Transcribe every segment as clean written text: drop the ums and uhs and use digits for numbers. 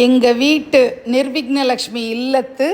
எங்கள் வீட்டு நிர்விக்னலக்ஷ்மி இல்லத்து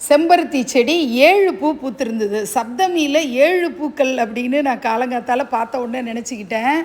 செம்பருத்தி செடி 7 பூ பூத்திருந்தது. சப்தமியில் 7 பூக்கள் அப்படின்னு நான் காலங்காத்தால் பார்த்த உடனே நினச்சிக்கிட்டேன்.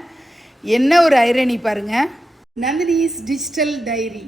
என்ன ஒரு ஐரணி பாருங்கள். Nandini's digital diary.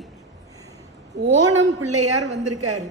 ஓணம் பிள்ளையார் வந்திருக்காரு.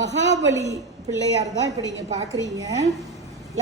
மகாபலி பிள்ளையார் தான் இப்போ நீங்கள் பார்க்குறீங்க.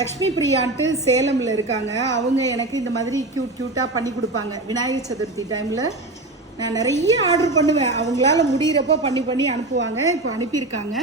லக்ஷ்மி பிரியான்ட்டு சேலமில் இருக்காங்க. அவங்க எனக்கு இந்த மாதிரி க்யூட்டாக பண்ணி கொடுப்பாங்க. விநாயகர் சதுர்த்தி டைமில் நான் நிறைய ஆர்டர் பண்ணுவேன். அவங்களால முடிகிறப்போ பண்ணி அனுப்புவாங்க. இப்போ அனுப்பியிருக்காங்க.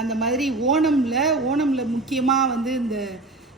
அந்த மாதிரி ஓணமில் முக்கியமாக வந்து இந்த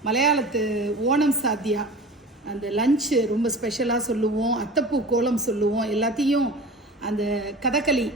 மலையாளத்து ஓணம் சாத்தியா அந்த லஞ்சு ரொம்ப ஸ்பெஷலாக சொல்லுவோம். அத்தப்பூ கோலம் சொல்லுவோம். எல்லாத்தையும் அந்த கதகளி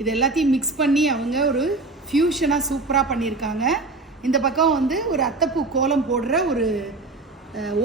இது எல்லாத்தையும் மிக்ஸ் பண்ணி அவங்க ஒரு ஃப்யூஷனாக சூப்பராக பண்ணியிருக்காங்க. இந்த பக்கம் வந்து ஒரு அத்தப்பூ கோலம் போடுற ஒரு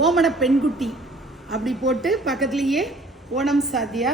ஓமன பெண்குட்டி அப்படி போட்டு பக்கத்துலேயே ஓணம் சாத்தியா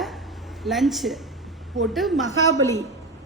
லஞ்சு போட்டு மகாபலி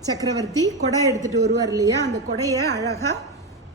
சக்கரவர்த்தி கொடை எடுத்துகிட்டு வருவார் இல்லையா, அந்த கொடையை அழகாக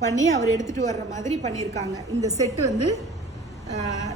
பண்ணி அவர் எடுத்துகிட்டு வர்ற மாதிரி பண்ணியிருக்காங்க. இந்த செட்டு வந்து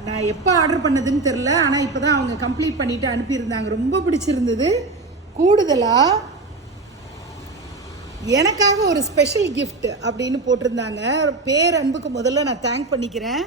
நான் எப்போ ஆர்டர் பண்ணதுன்னு தெரில. ஆனால் இப்போ தான் அவங்க கம்ப்ளீட் பண்ணிவிட்டு அனுப்பியிருந்தாங்க. ரொம்ப பிடிச்சிருந்தது. கூடுதலாக எனக்காக ஒரு ஸ்பெஷல் கிஃப்ட் அப்படின்னு போட்டிருந்தாங்க. பேரன்புக்கு முதல்ல நான் தேங்க் பண்ணிக்கிறேன்.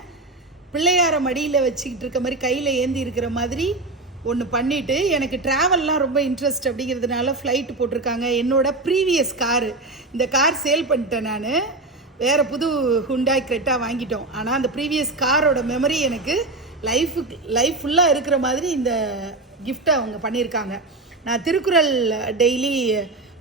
பிள்ளையார மடியில் வச்சுக்கிட்டு இருக்க மாதிரி கையில் ஏந்தி இருக்கிற மாதிரி ஒன்று பண்ணிவிட்டு, எனக்கு ட்ராவல்லாம் ரொம்ப இன்ட்ரெஸ்ட் அப்படிங்கிறதுனால ஃப்ளைட்டு போட்டிருக்காங்க. என்னோட ப்ரீவியஸ் காரு, இந்த கார் சேல் பண்ணிட்டேன். நான் வேறு புது ஹுண்டாய் கிரெட்டா வாங்கிட்டோம். ஆனால் அந்த ப்ரீவியஸ் காரோட மெமரி எனக்கு லைஃப் ஃபுல்லாக இருக்கிற மாதிரி இந்த கிஃப்ட்டை அவங்க பண்ணியிருக்காங்க. நான் திருக்குறள் டெய்லி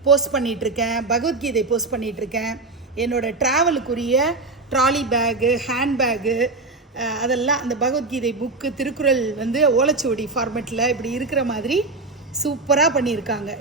போஸ்ட் பண்ணிகிட்ருக்கேன், பகவத்கீதை போஸ்ட் பண்ணிகிட்ருக்கேன். என்னோடய ட்ராவலுக்குரிய ட்ராலி பேகு, ஹேண்ட்பேகு அதெல்லாம் அந்த பகவத்கீதை புக்கு, திருக்குறள் வந்து ஓலைச்சுவடி ஃபார்மேட்டில் இப்படி இருக்கிற மாதிரி சூப்பராக பண்ணியிருக்காங்க.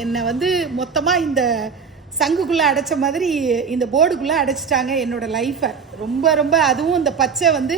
என்னை வந்து மொத்தமாக இந்த சங்குக்குள்ளே அடைச்ச மாதிரி இந்த போர்டுக்குள்ளே அடைச்சிட்டாங்க என்னோடய லைஃப்பை. ரொம்ப அதுவும் இந்த பச்சை வந்து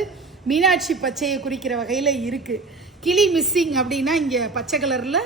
மீனாட்சி பச்சையை குறிக்கிற வகையில் இருக்குது. கிளி மிஸ்ஸிங் அப்படின்னா இங்கே பச்சை கலரில்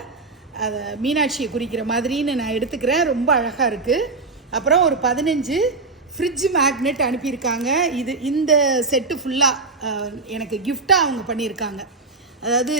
அதை மீனாட்சியை குறிக்கிற மாதிரின்னு நான் எடுத்துக்கிறேன். ரொம்ப அழகாக இருக்குது. அப்புறம் ஒரு 15 ஃப்ரிட்ஜ் மேக்னெட் அனுப்பியிருக்காங்க. இந்த செட்டு ஃபுல்லாக எனக்கு கிஃப்டாக அவங்க பண்ணியிருக்காங்க. அதாவது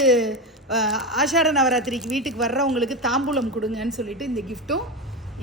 ஆஷாட நவராத்திரிக்கு வீட்டுக்கு வர்றவங்களுக்கு தாம்பூலம் கொடுங்கன்னு சொல்லிட்டு இந்த கிஃப்ட்டும்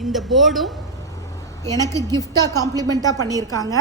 இந்த போர்டும் எனக்கு கிஃப்டாக காம்ப்ளிமெண்ட்டாக பண்ணியிருக்காங்க.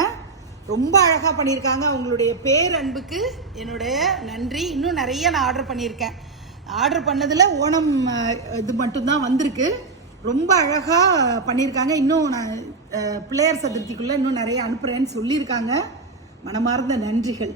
ரொம்ப அழகாக பண்ணியிருக்காங்க. உங்களுடைய பேரன்புக்கு என்னுடைய நன்றி. இன்னும் நிறைய நான் ஆர்டர் பண்ணியிருக்கேன். ஆர்டர் பண்ணதில் ஓணம் இது மட்டும்தான் வந்திருக்கு. ரொம்ப அழகாக பண்ணியிருக்காங்க. இன்னும் நான் பிள்ளையார் சதுர்த்திக்குள்ளே இன்னும் நிறைய அனுப்புகிறேன்னு சொல்லியிருக்காங்க. மனமார்ந்த நன்றிகள்.